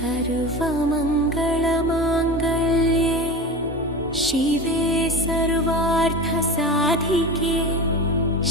सर्वमङ्गलमाङ्गल्ये शिवे सर्वार्थसाधिके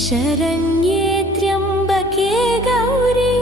शरण्ये त्र्यम्बके गौरी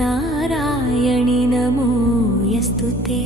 नारायणि नमोऽस्तुते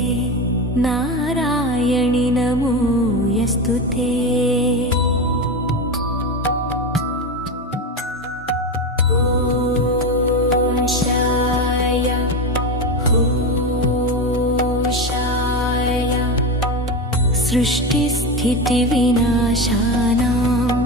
नारायणि नमोऽस्तुते। सृष्टिस्थितिविनाशानां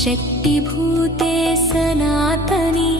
शक्तिभूते सनातनी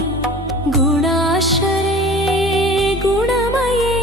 गुणाश्रये गुणमये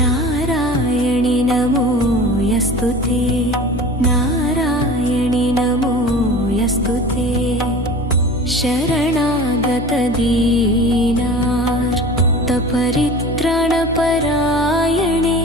नारायणि नमोऽस्तुते नारायणि नमोऽस्तुते। शरणागतदीनार्तपरित्राणपरायणे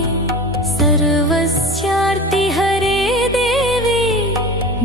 सर्वस्यार्तिहरे देवी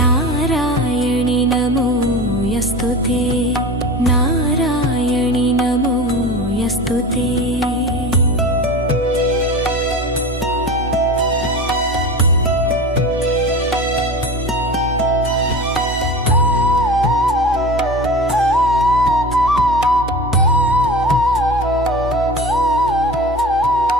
नारायणि नमोऽस्तुते नारायणि नमोऽस्तुते।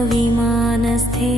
हंसयुक्तविमानस्थे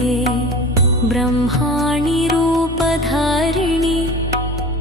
ब्रह्माणि रूपधारिणि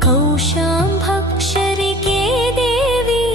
कौशाम्भक्षरिके देवी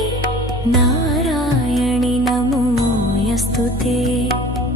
नारायणि नमोऽस्तुते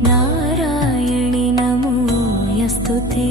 नारायणि नमोऽस्तुते।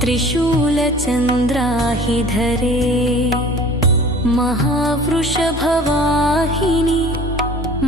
त्रिशूलचन्द्राहिधरे महावृषभवाहिनि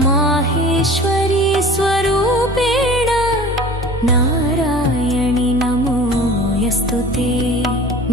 माहेश्वरी स्वरूपेण नारायणि नमोऽस्तुते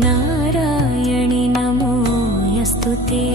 नारायणि नमोऽस्तुते।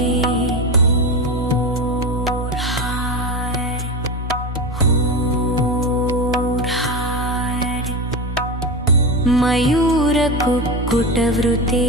मयूरकुक्कुटवृते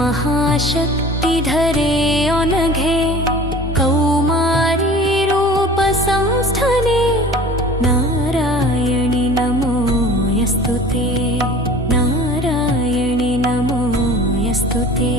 महाशक्तिधरे अनघे कौमारी संस्थने नारायणि नमोऽस्तुते नारायणि नमोऽस्तुते।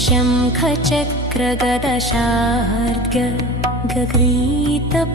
शङ्खचक्रगदशार्ङ्ग गगृहीतपरमायुधे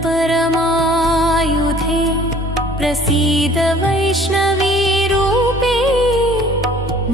प्रसीद वैष्णवी रूपे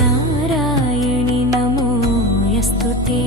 नारायणि नमोऽस्तुते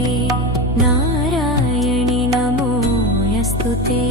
नारायणि नमोऽस्तुते।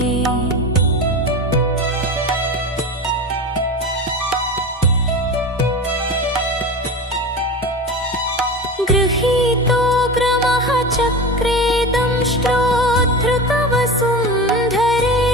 गृहीतोऽग्रमः चक्रे दंष्ट्रोद्धृतवसुन्धरे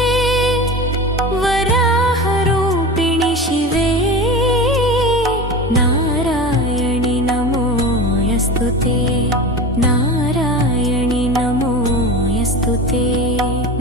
वराहरूपिणि शिवे नारायणि नमोऽस्तुते नारायणि नमोऽस्तुते।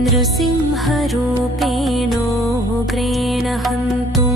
नृसिंहरूपेणोग्रेण हन्तुं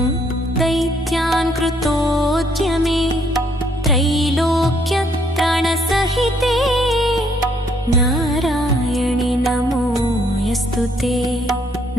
दैत्यान् कृतोद्यमे त्रैलोक्यत्रणसहिते नारायणि नमोऽस्तुते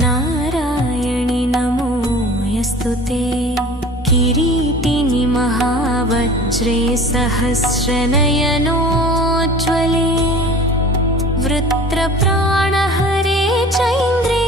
नारायणि नमोऽस्तुते। किरीटिनि महावज्रे सहस्रनयनोज्ज्वले वृत्रप्राणहरे चैन्द्रे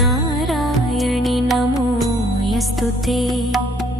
नारायणि नमोऽस्तुते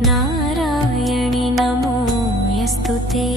नारायणि नमोऽस्तुते।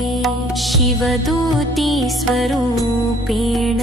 शिवदूती स्वरूपेण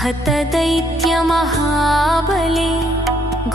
हतदैत्यमहाबले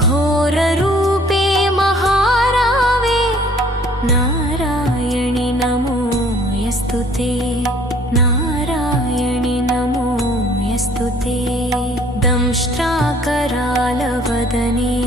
घोररूपे महारावे नारायणि नमोऽस्तुते नारायणि नमोऽस्तुते। दंष्ट्राकरालवदने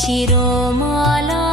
शिरोमालाविभूषणे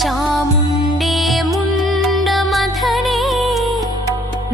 चामुण्डे मुण्डमथने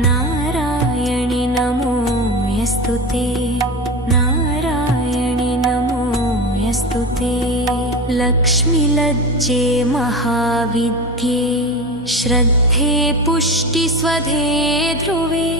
नारायणि नमोऽस्तुते नारायणि नमोऽस्तुते। लक्ष्मीलज्जे महाविद्ये श्रद्धे पुष्टिस्वधे ध्रुवे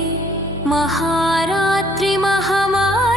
महारात्रि महामारी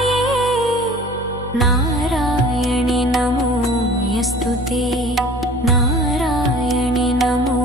यस्तुते नारायणि नमो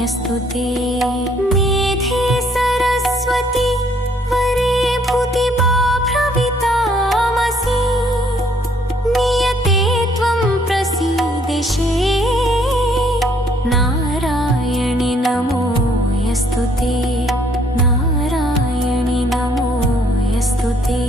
यस्तुते मेधे सरस्वती वरे भूतिभाभ्रवितामसि नियते त्वं प्रसीदिषे नारायणि नमो यस्तुते नारायणि नमो यस्तुते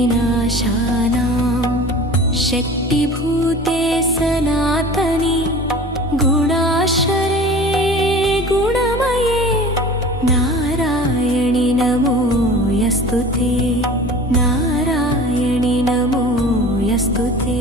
सृष्टिस्थितिविनाशानां शक्तिभूते सनातनि गुणाश्रये गुणमये नारायणि नमो यस्तुते नारायणि नमो यस्तुते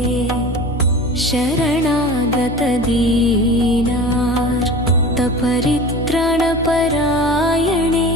शरणागतदीनार्तपरित्राणपरायणे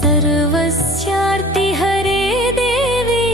सर्वस्यार्तिहरे देवी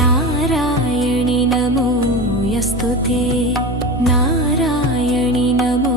नारायणि नमो यस्तुते नारायणि नमो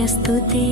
यस्तुते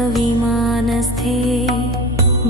हंसयुक्तविमानस्थे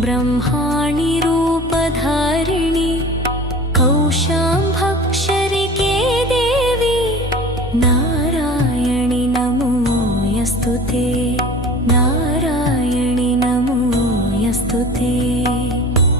ब्रह्माणि रूपधारिणि कौशाम्भक्षरिके देवी नारायणि नमो यस्तुते नारायणि नमो यस्तुते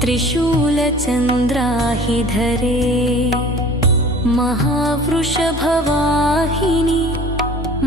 त्रिशूलचन्द्राहिधरे महावृषभवाहिनि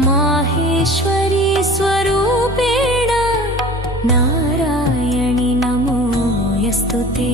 माहेश्वरी स्वरूपेण नारायणि नमो यस्तुते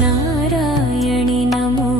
नारायणि नमो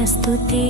यस्तुते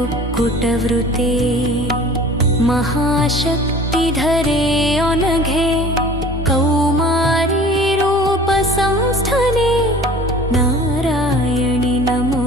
मयूरकुक्कुटवृते महाशक्तिधरे अनघे कौमारी संस्थने नारायणि नमो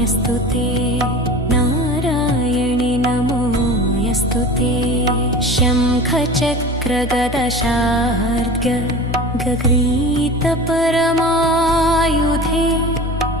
यस्तुते नारायणि नमो यस्तुते शङ्खचक्रगदशार्ग गगृहीतपरमायुधे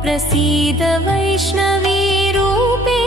प्रसीद वैष्णवी रूपे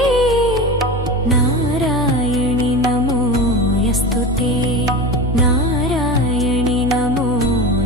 नारायणि नमो यस्तुते नारायणि नमो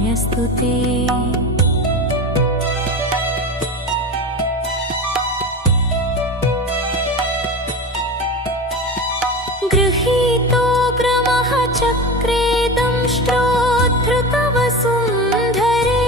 यस्तुते गृहीतोऽग्रमः चक्रे दंष्ट्रोद्धृतवसुन्धरे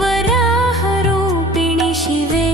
वराहरूपिणि शिवे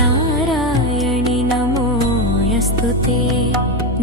नारायणि नमो यस्तुते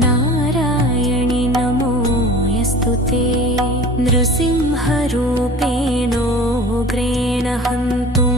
नारायणि नमो यस्तुते नृसिंहरूपेणोग्रेण हन्तुं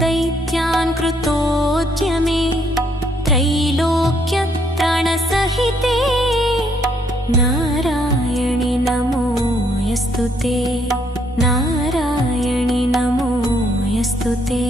दैत्यान् कृतोद्यमे त्रैलोक्यत्राणसहिते नारायणि नमो यस्तुते नारायणि नमो यस्तुते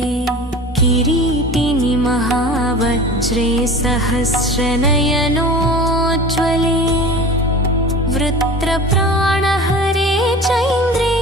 किरीटिनि महावज्रे सहस्रनयनोज्ज्वले वृत्रप्राणहरे चैन्द्रे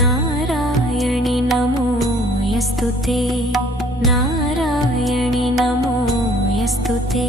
नारायणि नमो यस्तुते नारायणि नमो यस्तुते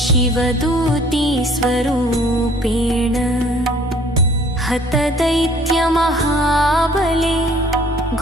शिवदूती स्वरूपेण हतदैत्यमहाबले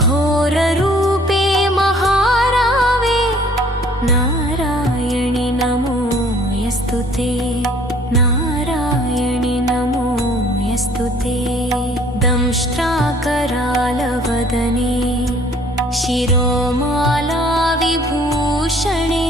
घोररूपे महारावे नारायणि नमो यस्तुते नारायणि नमो यस्तुते दंष्ट्राकरालवदने शिरोमालाविभूषणे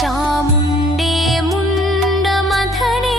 चामुण्डे मुण्डमथने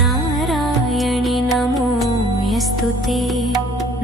नारायणि नमो यस्तुते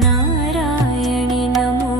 नारायणि नमो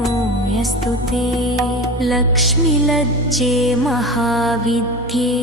यस्तुते यस्तुते लक्ष्मीलज्जे महाविद्ये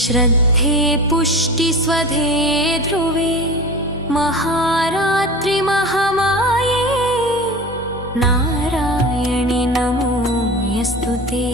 श्रद्धे पुष्टिस्वधे ध्रुवे महारात्रि महामाये नारायणि नमो यस्तुते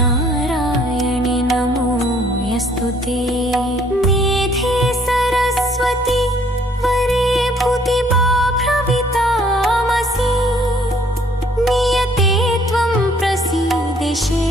नारायणि नमो यस्तुते मेधे सरस्वती वरे भूतिबाभ्रवितामसि नियते त्वं प्रसीदिषे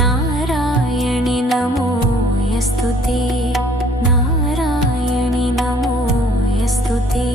नारायणि नमो यस्तुते नारायणि नमो यस्तुते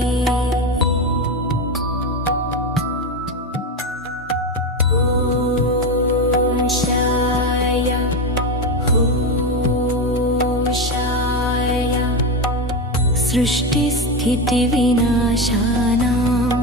सृष्टिस्थितिविनाशानां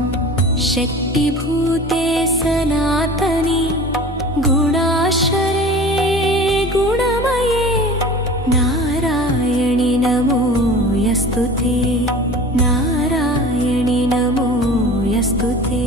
शक्तिभूते सनातने गुणाश्रये गुणमये नारायणि नमो यस्तुते नारायणि नमो यस्तुते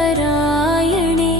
शरणागतदीनार्तपरित्राणपरायणे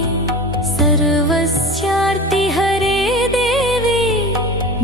सर्वस्यार्तिहरे देवे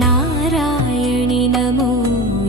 नारायणि नमो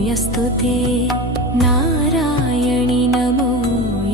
यस्तुते नारायणि नमो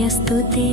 यस्तुते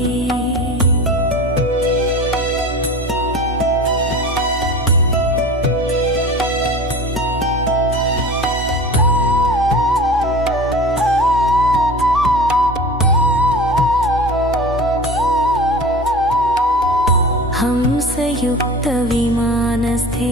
हंसयुक्तविमानस्थे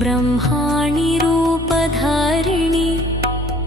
ब्रह्माणि रूपधारिणि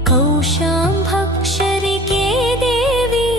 कौशाम्भक्षरिके देवी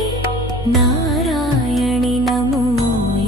नारायणि नमो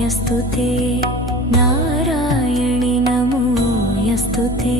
यस्तुते नारायणि नमो यस्तुते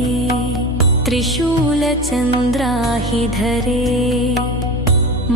त्रिशूलचन्द्राहिधरे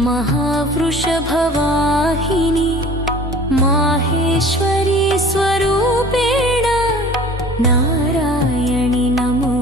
महावृषभवाहिनि माहेश्वरी स्वरूपेण नारायणि नमो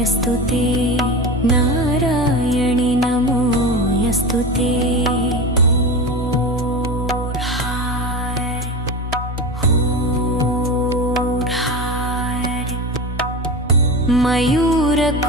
यस्तुते नारायणि नमो यस्तुते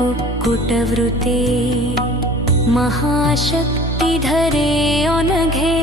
मयूरकुक्कुटवृते महाशक्तिधरे अनघे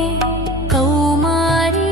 कौमारी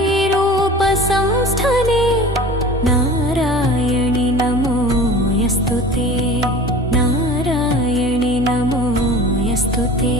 संस्थने नारायणि नमो यस्तुते नारायणि नमो यस्तुते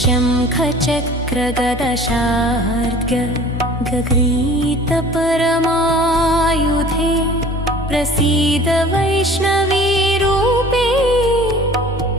शङ्खचक्रगदशार्ङ्ग गगृहीतपरमायुधे प्रसीद वैष्णवी रूपे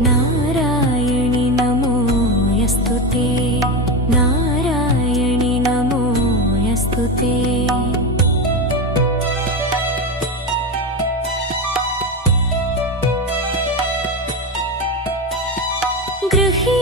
नारायणि नमो यस्तुते नारायणि नमो यस्तुते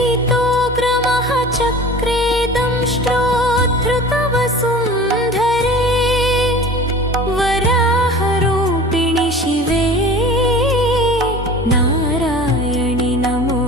गृहीतोऽग्रमः चक्रे दंष्ट्रोद्धृतवसुन्धरे वराहरूपिणि शिवे नारायणि नमो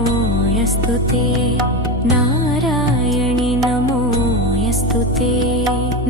यस्तुते नारायणि नमो यस्तुते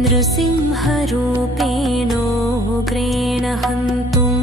नृसिंहरूपेणोग्रेण हन्तुं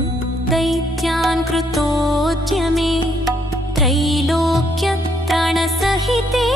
दैत्यान् कृतोद्यमे त्रैलोक्यत्राणसहिते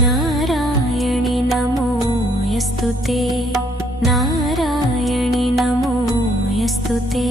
नारायणि नमो यस्तुते नारायणि नमो यस्तुते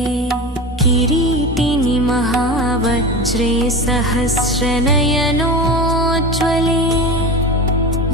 किरीटिनि महावज्रे सहस्रनयनोज्ज्वले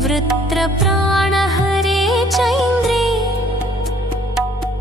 वृत्रप्राणहरे चैन्द्रे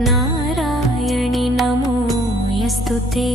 नारायणि नमो यस्तुते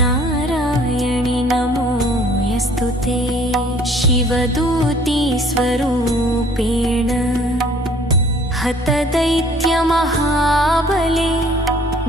नारायणि नमो यस्तुते शिवदूती स्वरूपेण हतदैत्यमहाबले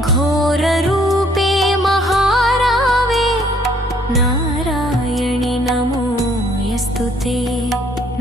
घोररूपे महारावे नारायणि नमो यस्तुते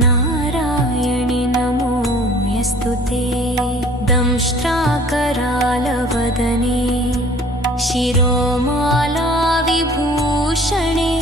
नारायणि नमो यस्तुते दंष्ट्राकरालवदने शिरोमाला विभूषणे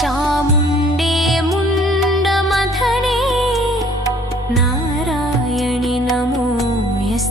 चामुण्डे मुण्डमण्डिते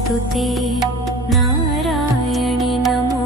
यस्तुते नारायणि नमो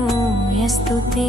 यस्तुते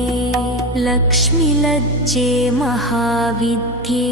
लक्ष्मीलज्जे महाविद्ये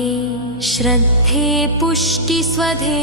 श्रद्धे पुष्टिस्वधे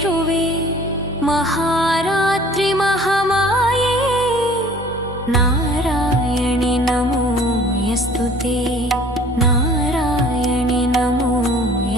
ध्रुवे महारात्रि महामाये नारायणि नमो यस्तुते नारायणि नमो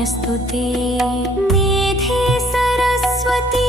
यस्तुते मेधे सरस्वती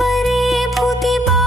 वरे भूतिबाभ्रवितामसि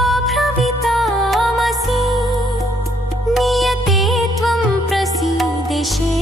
नियते त्वं प्रसीदिषे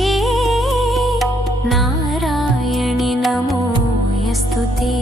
नारायणि नमो यस्तुते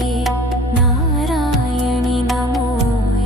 नारायणि नमो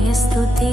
यस्तुते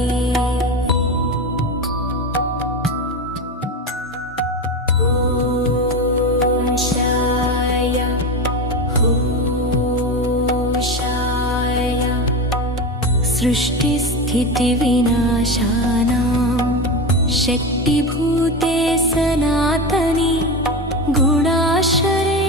सृष्टिस्थितिविनाशानां शक्तिभूते सनातनी गुणाश्वरे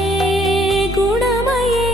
गुणमये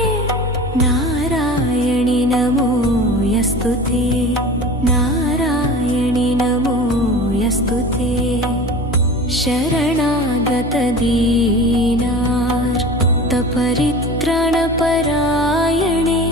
नारायणि नमो यस्तुते नारायणि नमो यस्तुते शरणागतदीनार्तपरित्राणपरायणे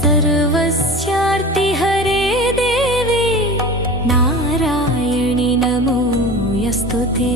सर्वस्यार्तिहरे देवे नारायणि नमो यस्तुते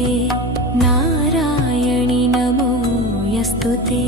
नारायणि नमो यस्तुते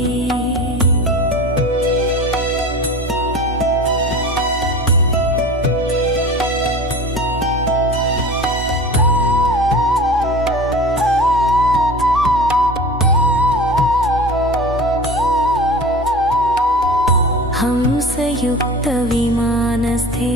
हंसयुक्तविमानस्थे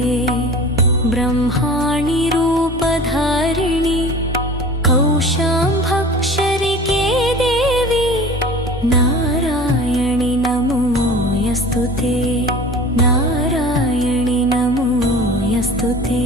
ब्रह्माणि रूपधारिणि कौशाम्भक्षरिके देवी नारायणि नमो यस्तुते नारायणि नमो यस्तुते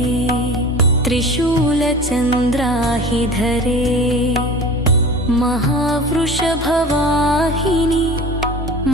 त्रिशूलचन्द्राहिधरे महावृषभवाहिनि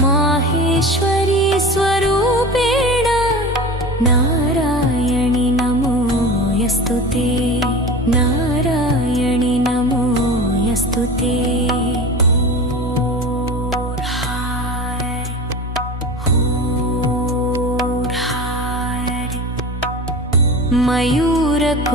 माहेश्वरी स्वरूपेण नारायणि नमो यस्तुते नारायणि नमो यस्तुते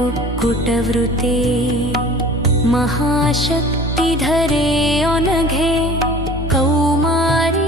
मयूरकुक्कुटवृते महाशक्तिधरे अनघे कौमारी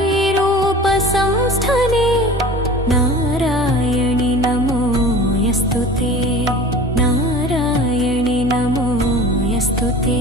संस्थने नारायणि नमो यस्तुते नारायणि नमो यस्तुते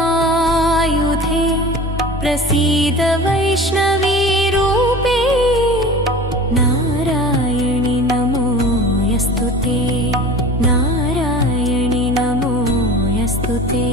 शङ्खचक्रगदशार्ङ्गगृहीतपरमायुधे प्रसीद वैष्णवी रूपे नारायणि नमो यस्तुते नारायणि नमो यस्तुते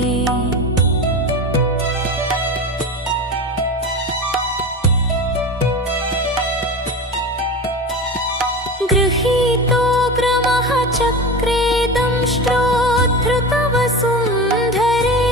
गृहीतोऽग्रमः चक्रे दंष्ट्रोद्धृतवसुन्धरे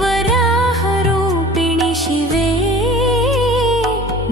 वराहरूपिणि शिवे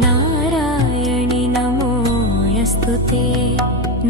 नारायणि नमो यस्तुते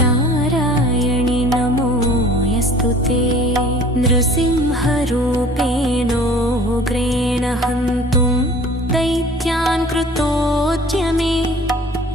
नारायणि नमो यस्तुते नृसिंहरूपेणोग्रेण हन्तुं दैत्यान् कृतोद्यमे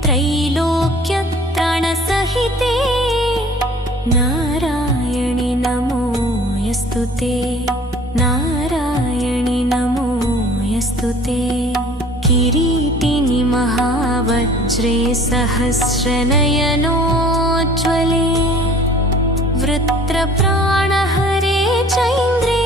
त्रैलोक्यत्राणसहिते नारायणि नमो यस्तुते नारायणि नमो यस्तुते किरीटिनि महावज्रे सहस्रनयनोज्ज्वले वृत्रप्राणहरे चैन्द्रे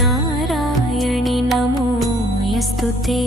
नारायणि नमो यस्तुते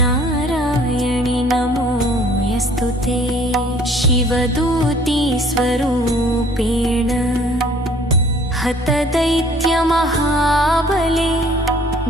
नारायणि नमो यस्तुते शिवदूती स्वरूपेण हतदैत्यमहाबले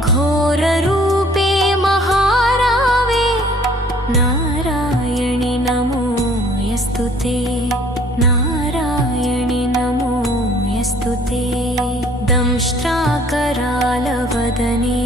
घोररूपे महारावे नारायणि नमो यस्तुते नारायणि नमो यस्तुते दंष्ट्राकरालवदने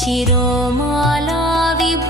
शिरोमाला विभूषिते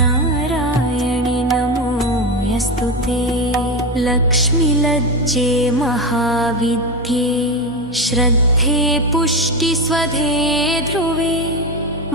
नारायणि नमोऽस्तु ते लक्ष्मीलज्जे महाविद्ये श्रद्धे पुष्टिस्वधे ध्रुवे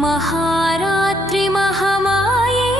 महारात्रि महामाये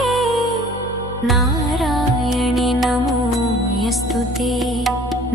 नारायणि नमोऽस्तु ते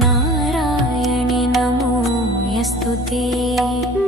नारायणि नमोऽस्तु ते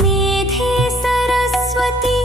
मेधे सरस्वती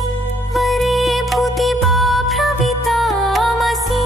वरे भूतिबाभ्रवितामसि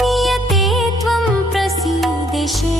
नियते त्वं प्रसीदेशे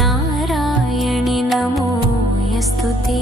नारायणि नमोऽस्तु ते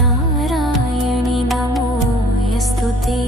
नारायणि नमोऽस्तु ते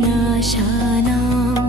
सृष्टिस्थितिविनाशानां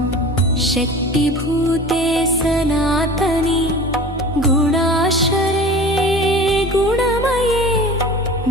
शक्तिभूते सनातने गुणाश्रये गुणमये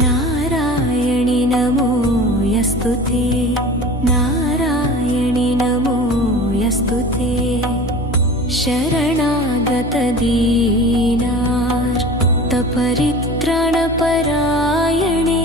नारायणि नमोऽस्तु ते नारायणि नमोऽस्तु ते शरणागतदीनार्तपरित्राणपरायणे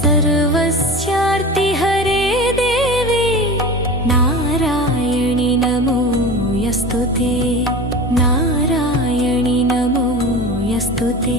सर्वस्यार्तिहरे देवी नारायणि नमोऽस्तु ते नारायणि नमोऽस्तु ते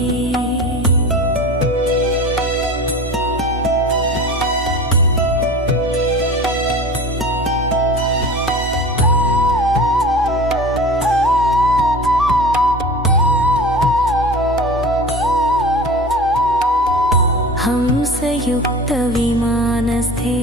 हंसयुक्तविमानस्थे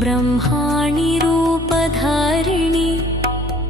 ब्रह्माणि रूपधारिणि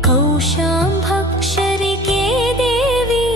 कौशाम्भक्षरिके देवी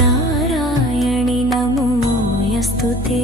नारायणि नमोऽस्तु ते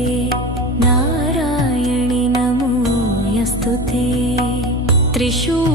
नारायणि नमोऽस्तु ते त्रिशूलचन्द्राहिधरे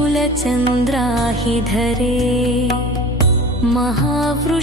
महावृषभवाहिनि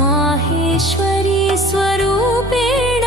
माहेश्वरी स्वरूपेण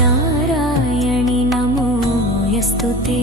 नारायणि नमोऽस्तु ते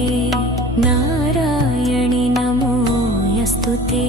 नारायणि नमोऽस्तु ते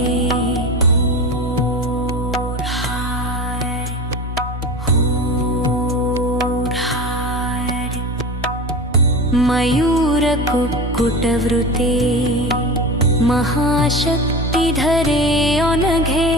मयूरकुक्कुटवृते महाशक्तिधरे अनघे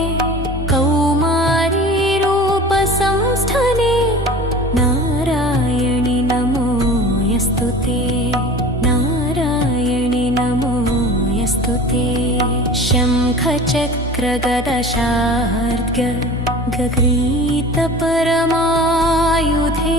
कौमारी संस्थने नारायणि नमोऽस्तु ते नारायणि नमोऽस्तु ते शङ्खचक्रगदशार्ङ्गगगृहीतपरमायुधे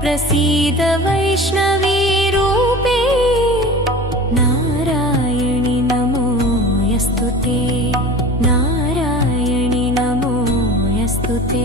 प्रसीद वैष्णवी रूपे नारायणि नमोऽस्तु ते नारायणि नमोऽस्तु ते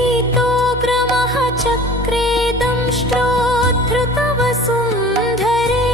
गृहीतोऽग्रमः चक्रे दंष्ट्रोद्धृतवसुन्धरे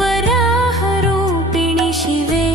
वराहरूपिणि शिवे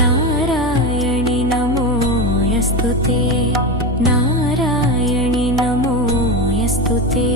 नारायणि नमोऽस्तु ते नारायणि नमोऽस्तु ते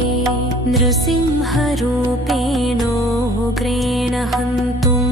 नृसिंहरूपेणोग्रेण हन्तुं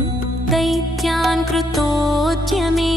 दैत्यान् कृतोद्यमे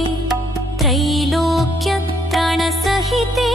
त्रैलोक्यत्राणसहिते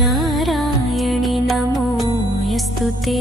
नारायणि नमोऽस्तु ते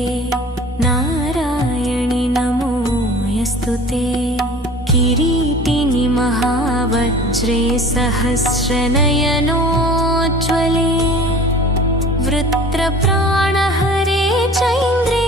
नारायणि नमोऽस्तु ते किरीटिनि महावज्रे सहस्रनयनोज्ज्वले वृत्रप्राणहरे चैन्द्रे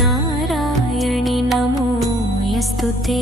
नारायणि नमोऽस्तु ते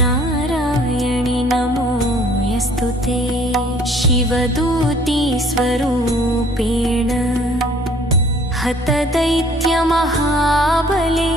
नारायणि नमोऽस्तु ते शिवदूती स्वरूपेण हतदैत्यमहाबले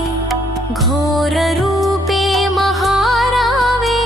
घोररूपे महारावे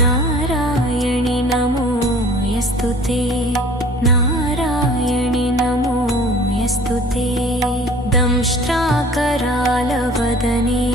नारायणि नमोऽस्तु ते नारायणि नमोऽस्तु ते दंष्ट्राकरालवदने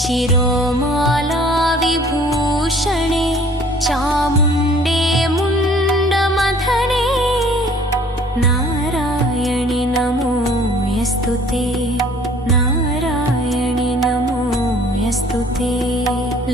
शिरोमाला विभूषणे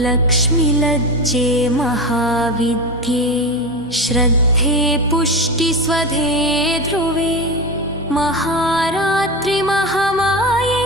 लक्ष्मीलज्जे महाविद्ये श्रद्धे पुष्टिस्वधे ध्रुवे महारात्रि महामाये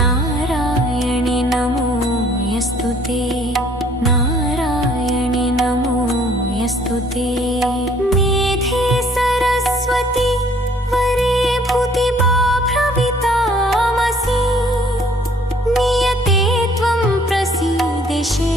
नारायणि नमोऽस्तुते नारायणि नमोऽस्तुते मेधे सरस्वती वरे भूतिभाभ्रवितामसि नियते त्वं प्रसीदेशे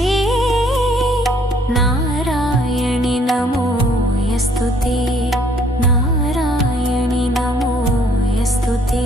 नारायणि नमोऽस्तुते नारायणि नमोऽस्तुते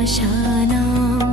सृष्टिस्थितिविनाशानां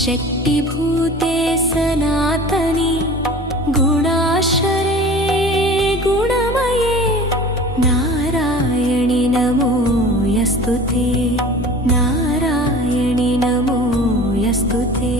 शक्तिभूते सनातनी गुणाश्रये गुणमये नारायणि नमोऽस्तुते नारायणि नमोऽस्तुते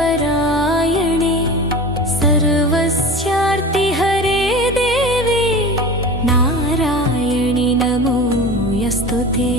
शरणागतदीनार्तपरित्राणपरायणे सर्वस्यार्तिहरे देवी नारायणि नमोऽस्तुते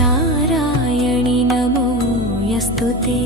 नारायणि नमोऽस्तुते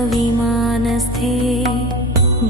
हंसयुक्तविमानस्थे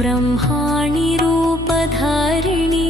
ब्रह्माणि रूपधारिणि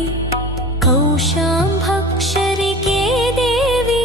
कौशाम्भक्षरिके देवी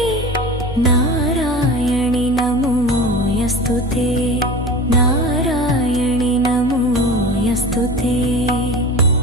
नारायणि नमोऽस्तुते नारायणि नमोऽस्तुते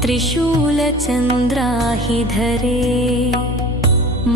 त्रिशूलचन्द्राहिधरे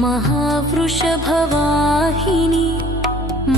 महावृषभवाहिनि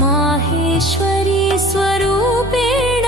माहेश्वरी स्वरूपेण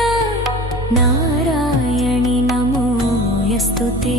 नारायणि नमोऽस्तुते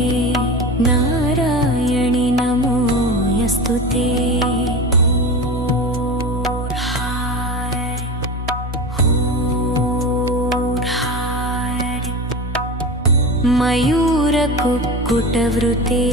नारायणि नमोऽस्तुते मयूरकुक्कुटवृते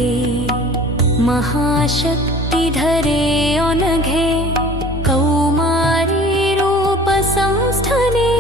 महाशक्तिधरे अनघे कौमारी संस्थने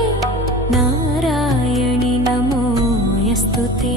नारायणि नमोऽस्तुते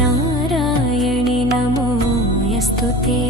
नारायणि नमोऽस्तुते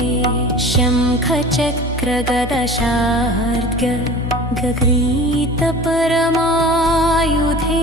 शङ्खचक्रगदशार्ङ्गगृहीतपरमायुधे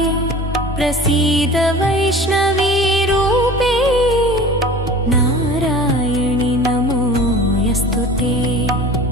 प्रसीद वैष्णवी रूपे नारायणि नमोऽस्तुते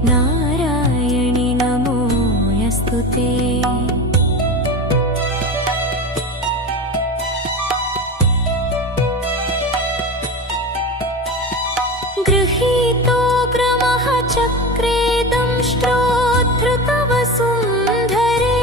नारायणि नमोऽस्तुते गृहीतोऽग्रमः चक्रे दंष्ट्रोद्धृतवसुन्धरे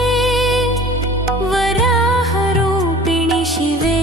वराहरूपिणि शिवे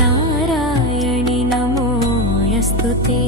नारायणि नमोऽस्तुते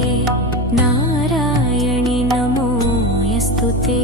नारायणि नमोऽस्तुते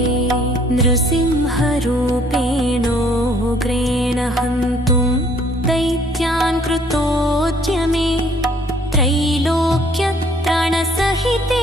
नृसिंहरूपेणोग्रेण हन्तुं दैत्यान् कृतोद्यमे त्रैलोक्यत्राणसहिते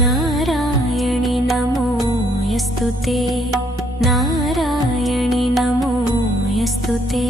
नारायणि नमोऽस्तुते नारायणि नमोऽस्तुते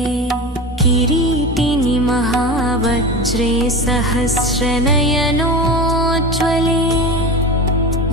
किरीटिनि महावज्रे सहस्रनयनोज्ज्वले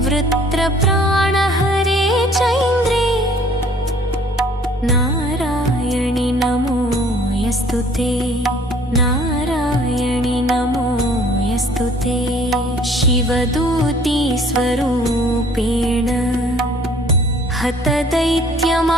वृत्रप्राणहरे चैन्द्रे नारायणि नमोऽस्तुते नारायणि नमोऽस्तुते शिवदूती स्वरूपेण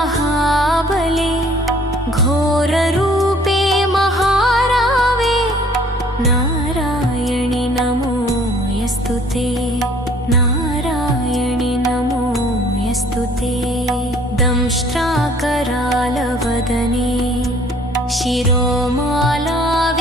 हतदैत्यमहाबले घोररूपे महारावे नारायणि नमोऽस्तुते नारायणि नमोऽस्तुते दंष्ट्राकरालवदने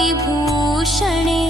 शिरोमालाविभूषणे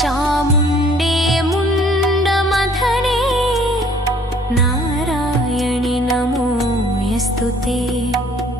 चामुण्डे मुण्डमथने नमो यस्तु ते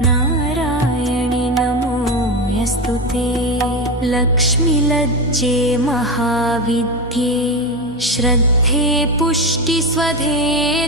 नारायणि नमो यस्तु ते लक्ष्मीलज्जे महाविद्ये श्रद्धे पुष्टिस्वधे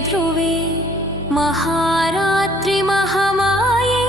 ध्रुवे महारात्रि महामाये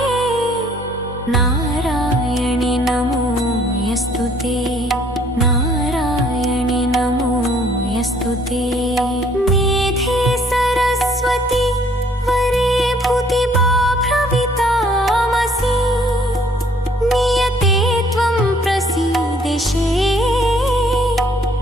नारायणि नमो यस्तु ते नारायणि नमो यस्तु ते मेधे सरस्वती वरे भूतिभाभ्रवितामसि नियते त्वं प्रसीदिषे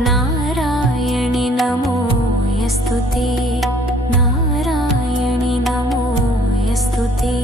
नारायणि नमो यस्तु ते नारायणि नमो यस्तु ते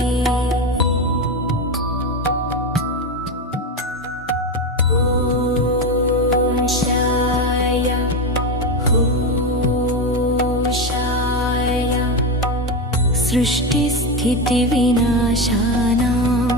सृष्टिस्थितिविनाशानां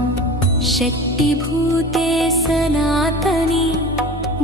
शक्तिभूते सनातनी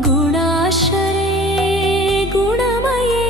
गुणाश्रये गुणमये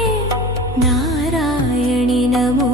नारायणि नमो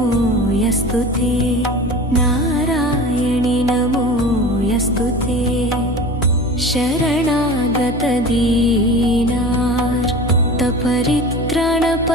यस्तु ते नारायणि नमो यस्तु ते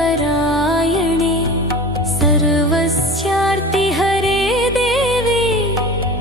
शरणागतदीनार्तपरित्राणपरायणे सर्वस्यार्तिहरे देवी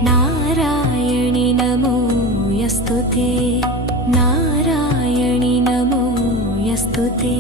नारायणि नमो यस्तु ते नारायणि नमो यस्तु ते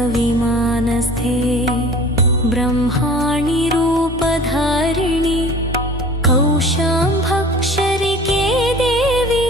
हंसयुक्तविमानस्थे ब्रह्माणि रूपधारिणि कौशाम्भक्षरिके देवी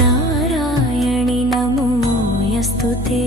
नारायणि नमो यस्तु ते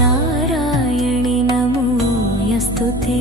नारायणि नमो यस्तु ते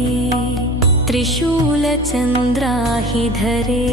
त्रिशूलचन्द्राहिधरे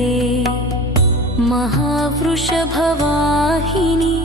महावृषभवाहिनि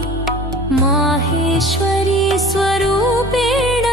माहेश्वरी स्वरूपेण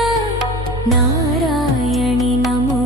नारायणि नमो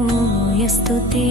यस्तु ते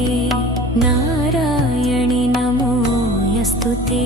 नारायणि नमो यस्तु ते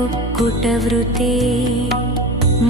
मयूरकुक्कुटवृते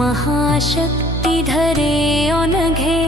महाशक्तिधरे अनघे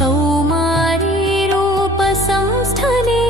कौमारी संस्थने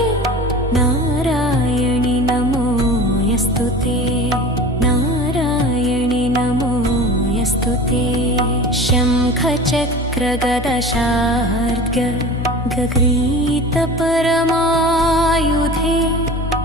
नारायणि नमो यस्तु ते नारायणि नमो यस्तु ते शङ्खचक्रगदशार्ग गगृहीतपरमायुधे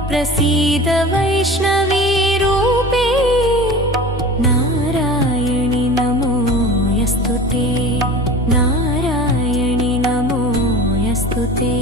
प्रसीद वैष्णवी रूपे नारायणि नमो यस्तु ते नारायणि नमो यस्तु ते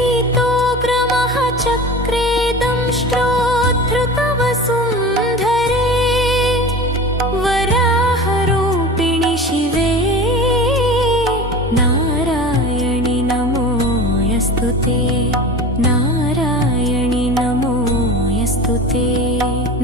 गृहीतोऽग्रमः चक्रे दंष्ट्रोद्धृतवसुन्धरे वराहरूपिणि शिवे नारायणि नमो यस्तु ते नारायणि नमो यस्तु ते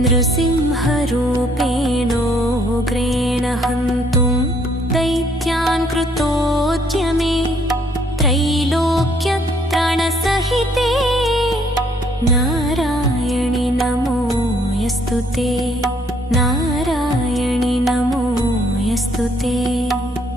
नृसिंहरूपेणोग्रेण हन्तुं दैत्यान् कृतोद्यमे त्रैलोक्यत्रणसहिते नारायणि नमो यस्तु ते नारायणि नमो यस्तु ते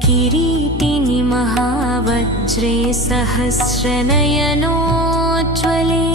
किरीटिनि महावज्रे सहस्रनयनोज्ज्वले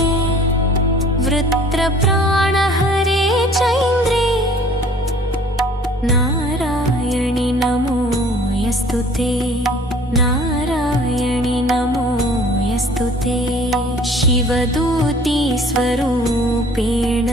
वृत्रप्राणहरे चैन्द्रे नारायणि नमो यस्तु ते नारायणि नमो यस्तु ते शिवदूती स्वरूपेण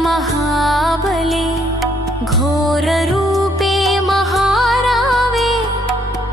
हतदैत्यमहाबले घोररूपे महारावे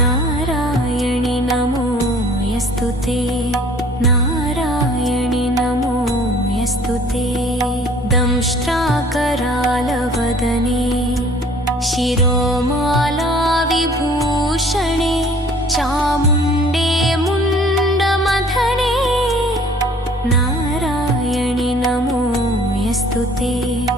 नारायणि नमो यस्तु ते नारायणि नमो यस्तु ते दंष्ट्राकरालवदने शिरोमणिमहावरे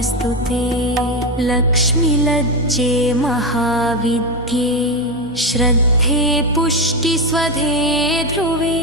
यस्तु ते लक्ष्मीलज्जे महाविद्ये श्रद्धे पुष्टिस्वधे ध्रुवे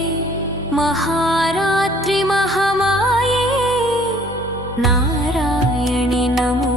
महारात्रि महामाये नारायणि नमो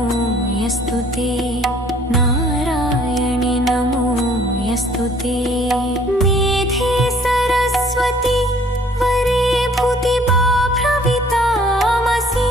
यस्तु ते नारायणि नमो यस्तु ते मेधे सरस्वती वरे भूतिबाभ्रवितामसि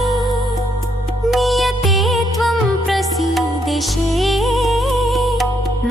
नियते त्वं प्रसीदेशे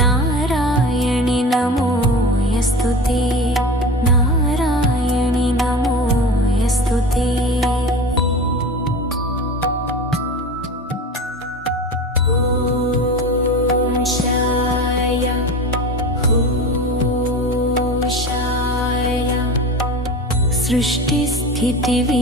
नारायणि नमो यस्तु ते नारायणि नमो यस्तु ते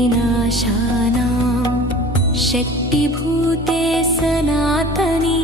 सृष्टिस्थितिविनाशानां शक्तिभूते सनातने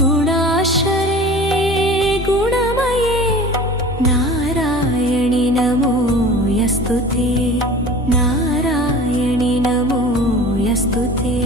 गुणाश्रये गुणमये नारायणि नमो यस्तु ते नारायणि नमो यस्तु ते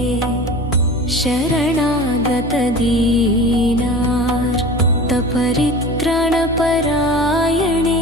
शरणागतदीनार्तपरित्राणपरायणे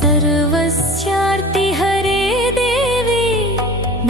सर्वस्यार्तिहरे देवी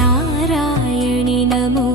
नारायणि नमो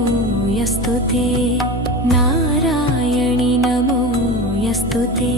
यस्तु ते नारायणि नमो यस्तु ते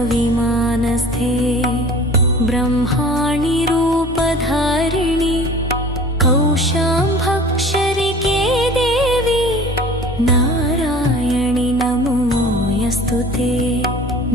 हंसयुक्तविमानस्थे ब्रह्माणि रूपधारिणि कौशाम्भक्षरिके देवी नारायणि नमो यस्तु ते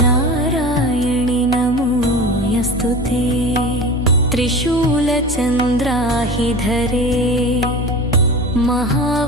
नारायणि नमो यस्तु ते त्रिशूलचन्द्राहिधरे महावृषभवाहिनि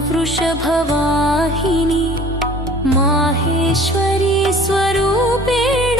माहेश्वरी स्वरूपेण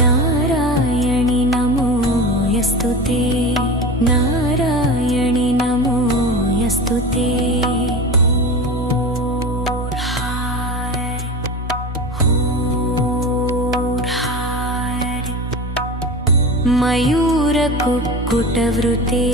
नारायणि नमो यस्तु ते नारायणि नमो यस्तु ते मयूरकुक्कुटवृते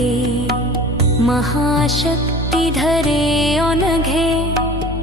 महाशक्तिधरे अनघे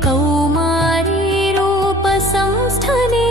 कौमारी संस्थने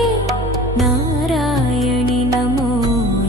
नारायणि नमो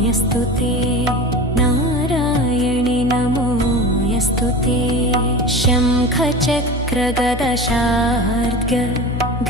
यस्तु ते नारायणि नमो यस्तु ते शङ्खचक्रगदशार्ङ्ग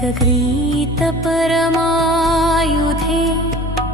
गगृहीतपरमायुधे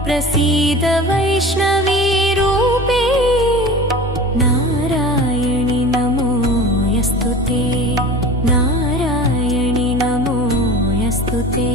प्रसीद वैष्णवी रूपे नारायणि नमो यस्तु ते नारायणि नमो यस्तु ते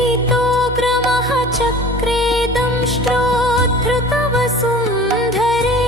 गृहीतोऽग्रमः चक्रे दंष्ट्रोद्धृतवसुन्धरे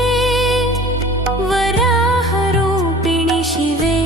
वराहरूपिणि शिवे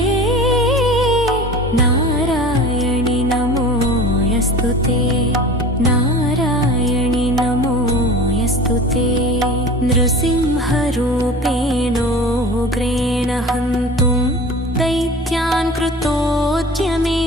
नारायणि नमो यस्तु ते नारायणि नमो यस्तु ते नृसिंहरूपेणोग्रेण हन्तुं दैत्यान् कृतोद्यमे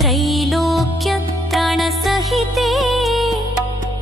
त्रैलोक्यत्रणसहिते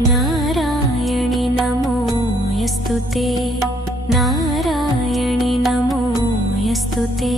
नारायणि नमो यस्तु ते नारायणि नमो यस्तु ते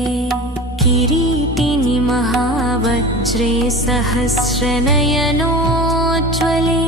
किरीटिनि महावज्रे सहस्रनयनोज्ज्वले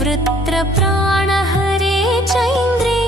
वृत्रप्राणहरे चैन्द्रे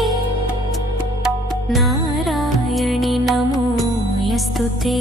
नारायणि नमो यस्तु ते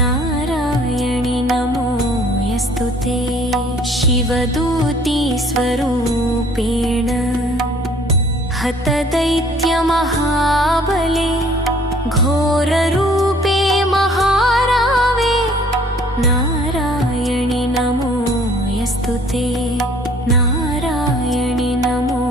नारायणि नमो यस्तु ते शिवदूती स्वरूपेण हतदैत्यमहाबले घोररूपे महारावे नारायणि नमो यस्तु ते नारायणि नमो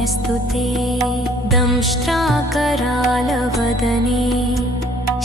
यस्तु ते दंष्ट्राकरालवदने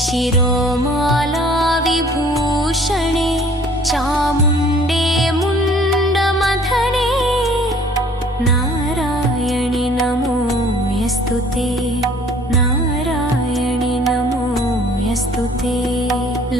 शिरोमाला विभूषणे चामुण्डे मुण्डमाला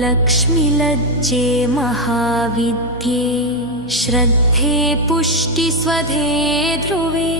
लक्ष्मीलज्जे महाविद्ये श्रद्धे पुष्टिस्वधे ध्रुवे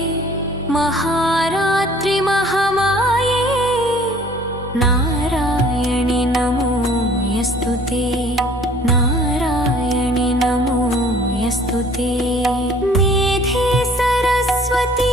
महारात्रि महामाये नारायणि नमो यस्तुते नारायणि नमो यस्तुते मेधे सरस्वती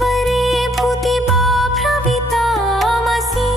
वरे भूतिभाभ्रवितामसि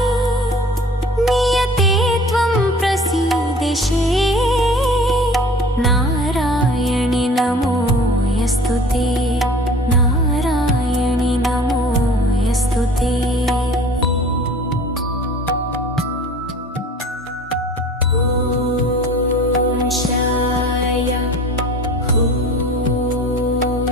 नियते त्वं प्रसीदिषे नारायणि नमो यस्तुते नारायणि नमो यस्तुते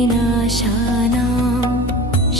सृष्टिस्थितिविनाशानां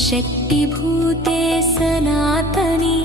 शक्तिभूते सनातनी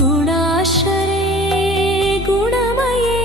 गुणाश्रये गुणमये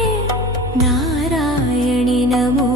नारायणि नमो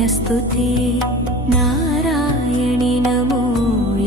यस्तुते नारायणि नमो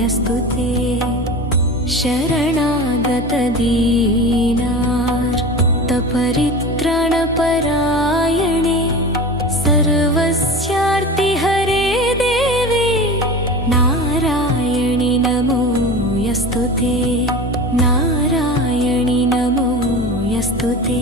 यस्तुते शरणागतदीनार्तपरित्राणपरायणे सर्वस्यार्तिहरे देवी नारायणि नमो यस्तुते नारायणि नमो यस्तुते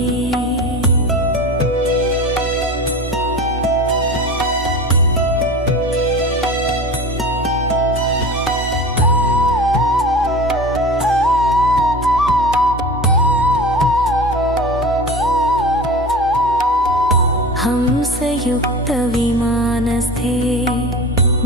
हंसयुक्तविमानस्थे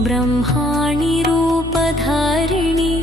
ब्रह्माणि रूपधारिणि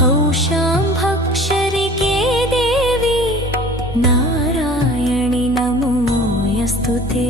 कौशाम्भक्षरिके देवी नारायणि नमो यस्तुते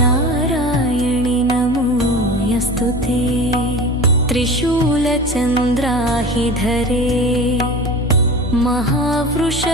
नारायणि नमो यस्तुते त्रिशूलचन्द्राहिधरे महावृषभवाहिनि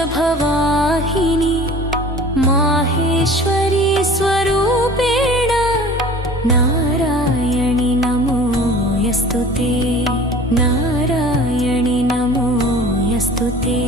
माहेश्वरी स्वरूपेण नारायणि नमो यस्तुते नारायणि नमो यस्तुते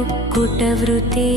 मयूरकुक्कुटवृते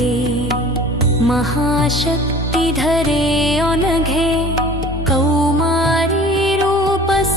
महाशक्तिधरे अनघे कौमारी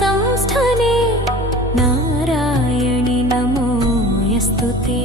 संस्थने नारायणि नमो यस्तुते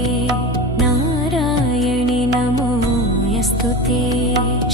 नारायणि नमो यस्तुते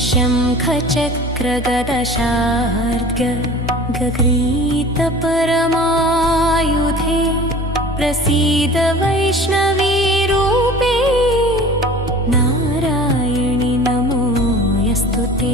शङ्खचक्रगदशार्ग गगृहीतपरमायुधे प्रसीद वैष्णवी रूपे नारायणि नमो यस्तुते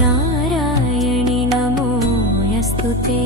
नारायणि नमो यस्तुते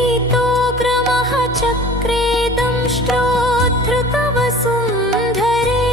गृहीतोग्रमः चक्रे दंष्ट्रोद्धृतवसुन्धरे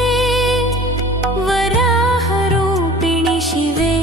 वराहरूपिणि शिवे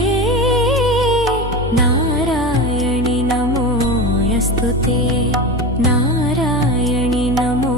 नारायणि नमो यस्तुते नारायणि नमो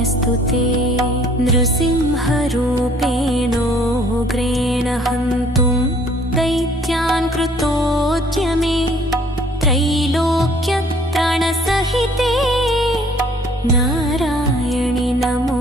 यस्तुते नृसिंहरूपेणोग्रेण हन्तुं दैत्यान् कृतोद्यमे त्रैलोक्यत्राणसहिते नारायणि नमो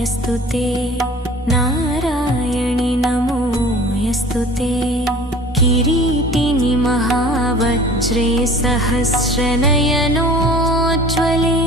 यस्तुते नारायणि नमो यस्तुते किरीटिनि महावज्रे सहस्रनयनोज्ज्वले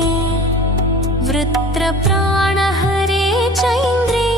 वृत्रप्राणहरे चैन्द्रे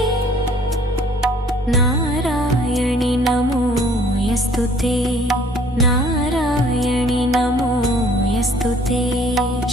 नारायणि नमो यस्तुते नारायणि नमो यस्तुते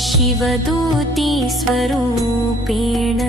शिवदूती स्वरूपेण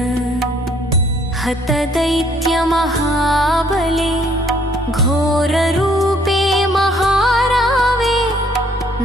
हतदैत्यमहाबले घोररूपे महारावे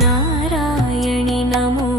नारायणि नमो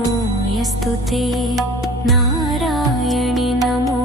यस्तुते नारायणि नमो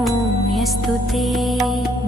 यस्तुते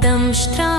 दंष्ट्राकरालवदने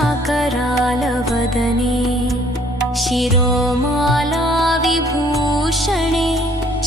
शिरोमालाविभूषणे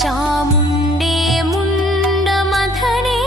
चामुण्डे मुण्डमथने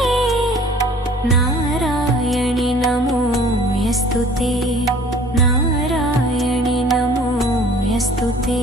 नारायणि नमोऽस्तु ते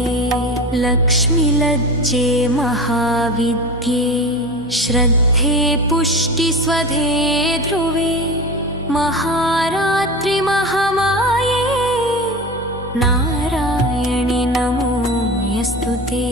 लक्ष्मीलज्जे महाविद्ये श्रद्धे पुष्टिस्वधे ध्रुवे महारात्रि महामाये नारायणि नमोऽस्तु ते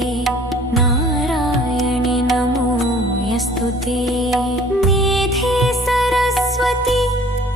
नारायणि नमोऽस्तु ते मेधे सरस्वती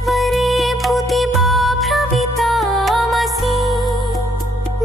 वरे भूतिबाभ्रवितामसि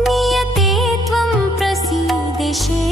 नियते त्वं प्रसीदिषे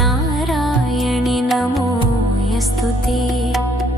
नारायणि नमोऽस्तु ते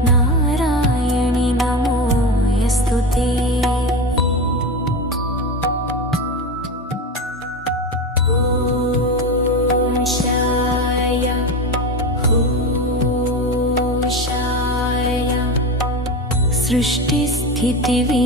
नारायणि नमोऽस्तु ते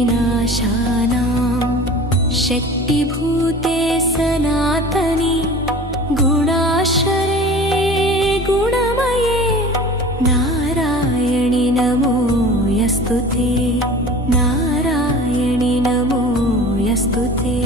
सृष्टिस्थितिविनाशानां शक्तिभूते सनातनी गुणाश्रये गुणमये नारायणि नमोऽस्तु ते नारायणि नमोऽस्तु ते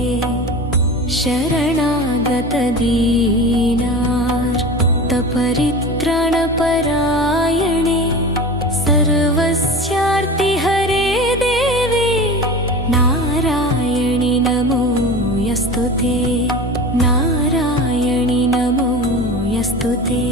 शरणागतदीनार्तपरित्राणपरायणे सर्वस्यार्तिहरे देवी नारायणि नमोऽस्तु ते नारायणि नमोऽस्तु ते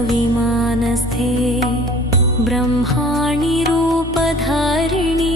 हंसयुक्तविमानस्थे ब्रह्माणि रूपधारिणि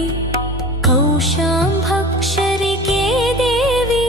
कौशाम्भक्षरिके देवी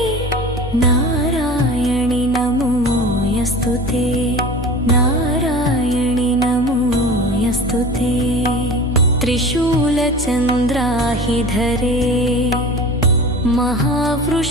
नारायणि नमोऽस्तु ते नारायणि नमोऽस्तु ते त्रिशूलचन्द्राहिधरे महावृषभवाहिनि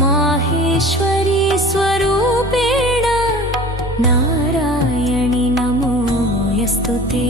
माहेश्वरी स्वरूपेण नारायणि नमोऽस्तु ते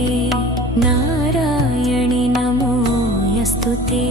नारायणि नमोऽस्तु ते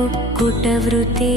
मयूरकुक्कुटवृते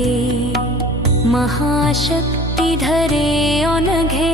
महाशक्तिधरे अनघे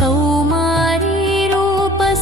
कौमारी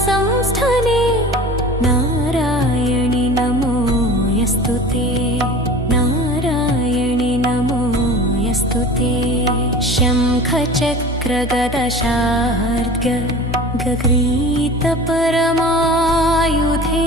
संस्थने नारायणि नमोऽस्तु ते नारायणि नमोऽस्तु ते शङ्खचक्रगदशार्ङ्ग गगृहीतपरमायुधे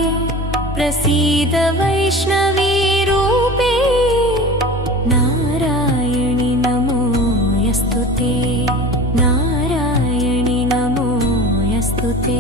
प्रसीद वैष्णवी रूपे नारायणि नमोऽस्तु ते नारायणि नमोऽस्तु ते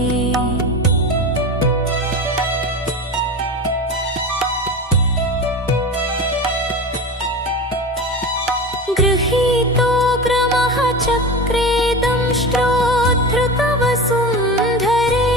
गृहीतोऽग्रमः चक्रे दंष्ट्रोद्धृतवसुन्धरे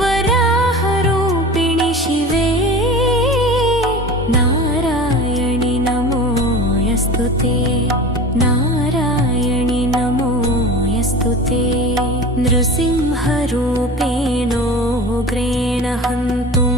वराहरूपिणि शिवे नारायणि नमोऽस्तु ते नारायणि नमोऽस्तु ते नृसिंहरूपेणोग्रेण हन्तुं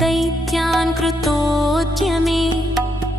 दैत्यान् कृतोद्यमे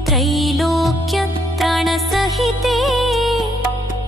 त्रैलोक्यत्रणसहिते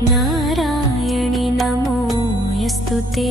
नारायणि नमोऽस्तु ते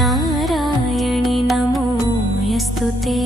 नारायणि नमोऽस्तु ते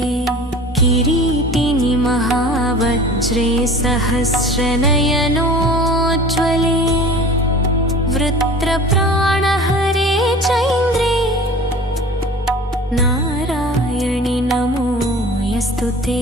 किरीटिनि महावज्रे सहस्रनयनोज्ज्वले वृत्रप्राणहरे चैन्द्रे नारायणि नमोऽस्तु ते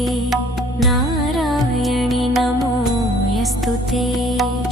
नारायणि नमोऽस्तु ते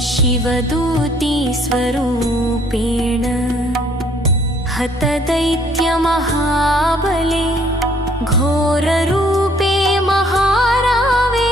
शिवदूती स्वरूपेण हतदैत्यमहाबले घोररूपे महारावे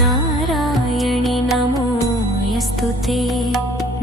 नारायणि नमोऽस्तु ते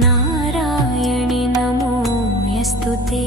नारायणि नमोऽस्तु ते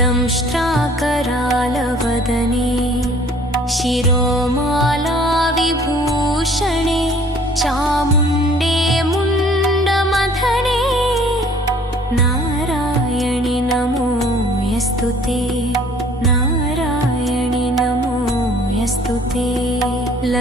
दंष्ट्राकरालवदने शिरोमाला विभूषणे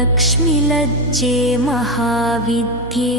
लक्ष्मीलज्जे महाविद्ये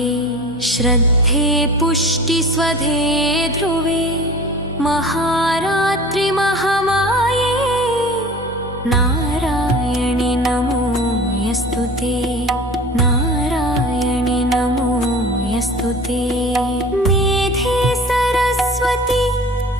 श्रद्धे पुष्टिस्वधे ध्रुवे महारात्रि महामाये नारायणि नमो यस्तुते नारायणि नमो यस्तुते मेधे सरस्वती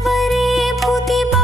वरे भूतिभाभ्रवितामसि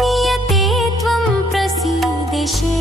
नियते त्वं प्रसीदिषे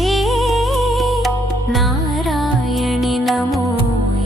नारायणि नमो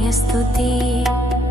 यस्तुते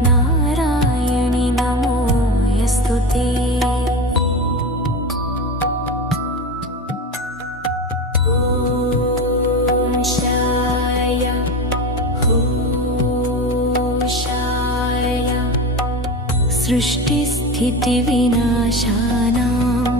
नारायणि नमो यस्तुते सृष्टिस्थितिविनाशानां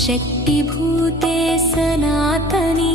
शक्तिभूते सनातनी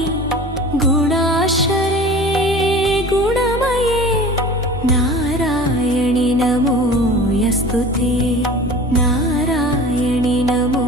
गुणाश्रये गुणमये नारायणि नमो यस्तुते नारायणि नमो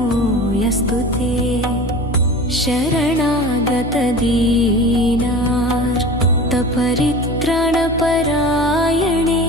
यस्तुते शरणागतदीनार्तपरित्राणपरायणे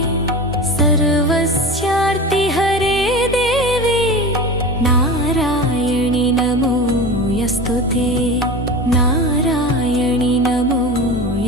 सर्वस्यार्तिहरे देवी नारायणि नमो यस्तुते नारायणि नमो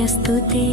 यस्तुते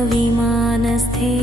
हंसयुक्तविमानस्थे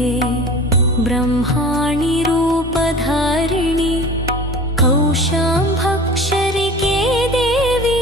ब्रह्माणि रूपधारिणि कौशाम्भक्षरिके देवी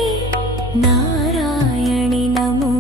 नारायणि नमो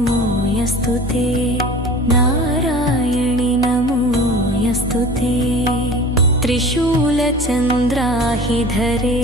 यस्तुते नारायणि नमो यस्तुते त्रिशूलचन्द्राहिधरे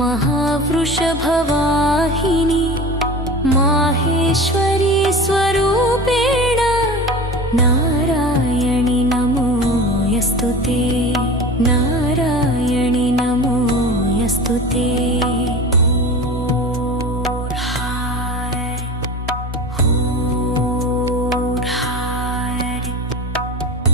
महावृषभवाहिनि माहेश्वरी स्वरूपेण नारायणि नमो यस्तुते नारायणि नमो यस्तुते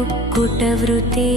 मयूरकुक्कुटवृते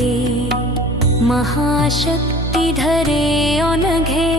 महाशक्तिधरे अनघे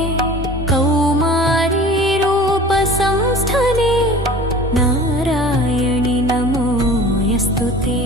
कौमारी संस्थने नारायणि नमो यस्तुते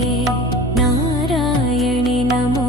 नारायणि नमो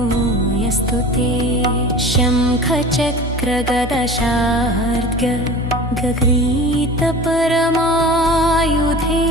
यस्तुते शङ्खचक्रगदशार्ग गगृहीतपरमायुधे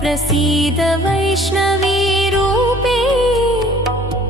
प्रसीद वैष्णवी रूपे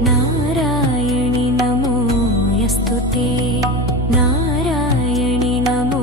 नारायणि नमो यस्तुते नारायणि नमो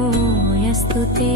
यस्तुते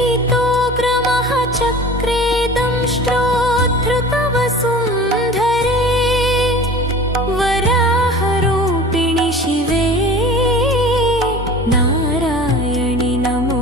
गृहीतोग्रमः चक्रे दंष्ट्रोद्धृतवसुन्धरे वराहरूपिणि शिवे नारायणि नमो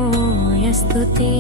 यस्तुते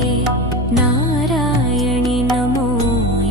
नारायणि नमो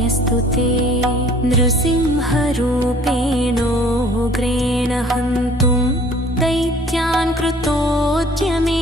यस्तुते नृसिंहरूपेणोग्रेण हन्तुं दैत्यान् कृतोद्यमे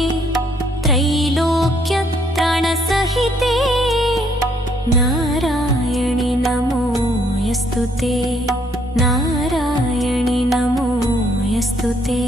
त्रैलोक्यत्राणसहिते नारायणि नमो यस्तुते नारायणि नमो यस्तुते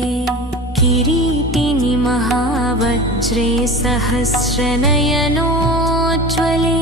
किरीटिनि महावज्रे सहस्रनयनोज्ज्वले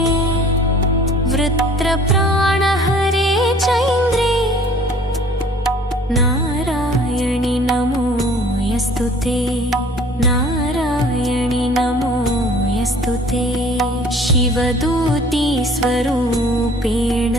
वृत्रप्राणहरे चैन्द्रे नारायणि नमो यस्तुते नारायणि नमो यस्तुते शिवदूती स्वरूपेण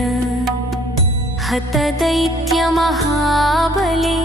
हतदैत्यमहाबले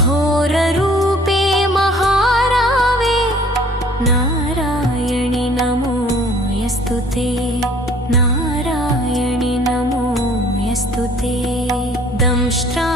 घोररूपे महारावे नारायणि नमो यस्तुते नारायणि नमो यस्तुते दंष्ट्राकरालवदने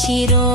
शिरोमालाविभूषणे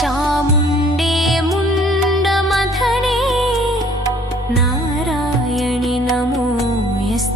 चामुण्डे मुण्डमथने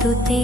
यस्तु ते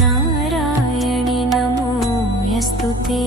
नारायणि नमो यस्तु ते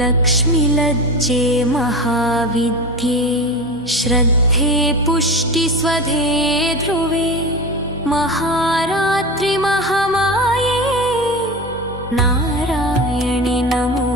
लक्ष्मीलज्जे महाविद्ये श्रद्धे पुष्टिस्वधे ध्रुवे महारात्रि महामाये नारायणि नमो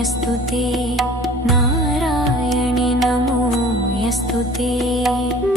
यस्तु ते नारायणि नमो यस्तु ते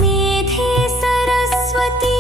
मेधे सरस्वती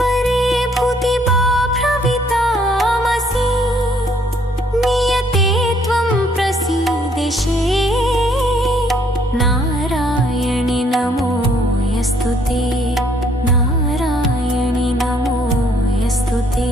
वरे भूतिबाभ्रवितामसि नियते त्वं प्रसीदेशे नारायणि नमो यस्तु ते नारायणि नमो यस्तु ते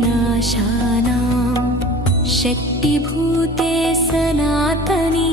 सृष्टिस्थितिविनाशानां शक्तिभूते सनातनी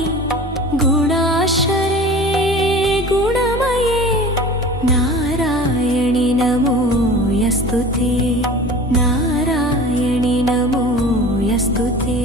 गुणाश्रये गुणमये नारायणि नमो यस्तु ते नारायणि नमो यस्तु ते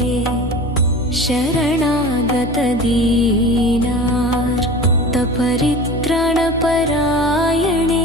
शरणागतदीनार्तपरित्राणपरायणे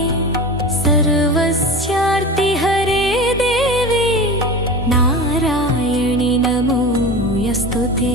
सर्वस्यार्तिहरे देवी नारायणि नमो यस्तु ते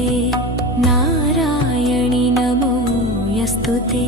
नारायणि नमो यस्तु ते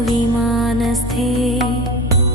हंसयुक्तविमानस्थे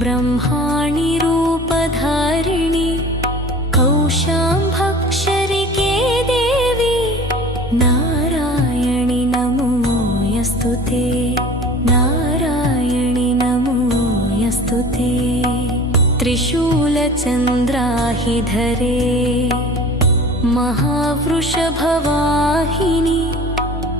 ब्रह्माणि रूपधारिणि कौशाम्भक्षरिके देवी नारायणि नमो यस्तु ते नारायणि नमो यस्तु ते त्रिशूलचन्द्राहिधरे महावृषभवाहिनि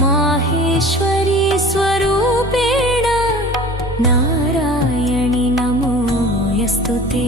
माहेश्वरी स्वरूपेण नारायणि नमो यस्तु ते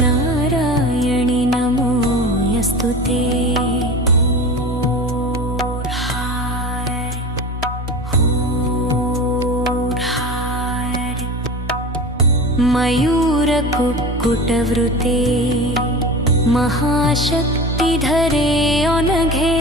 नारायणि नमो यस्तु ते मयूरकुक्कुटवृते महाशक्तिधरे अनघे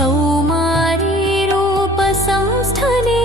कौमारी संस्थने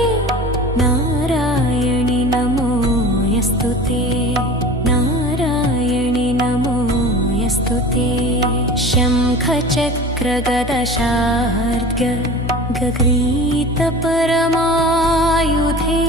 नारायणि नमो यस्तु ते नारायणि नमो यस्तु ते शङ्खचक्रगदशार्ङ्ग गगृहीतपरमायुधे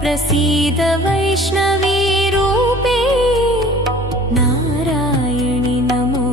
प्रसीद वैष्णवी रूपे नारायणि नमो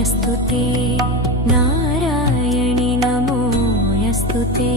यस्तु ते नारायणि नमो यस्तु ते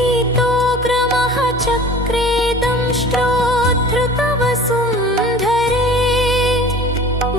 गृहीतोऽग्रमः चक्रे दंष्ट्रोद्धृतवसुन्धरे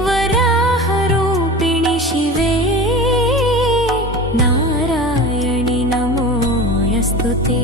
वराहरूपिणि शिवे नारायणि नमो यस्तु ते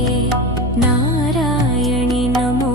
नारायणि नमो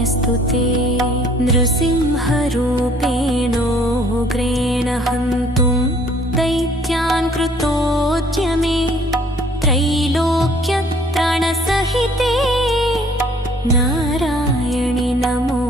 यस्तु ते नृसिंहरूपेणोग्रेण हन्तुं दैत्यान् कृतोद्यमे त्रैलोक्यत्राणसहिते नारायणि नमो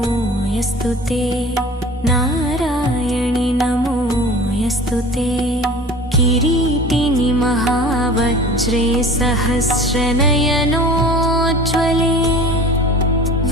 यस्तु ते नारायणि नमो यस्तु ते किरीटिनि महावज्रे सहस्रनयनोज्ज्वले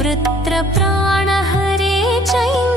वृत्रप्राणहरे चैन्द्र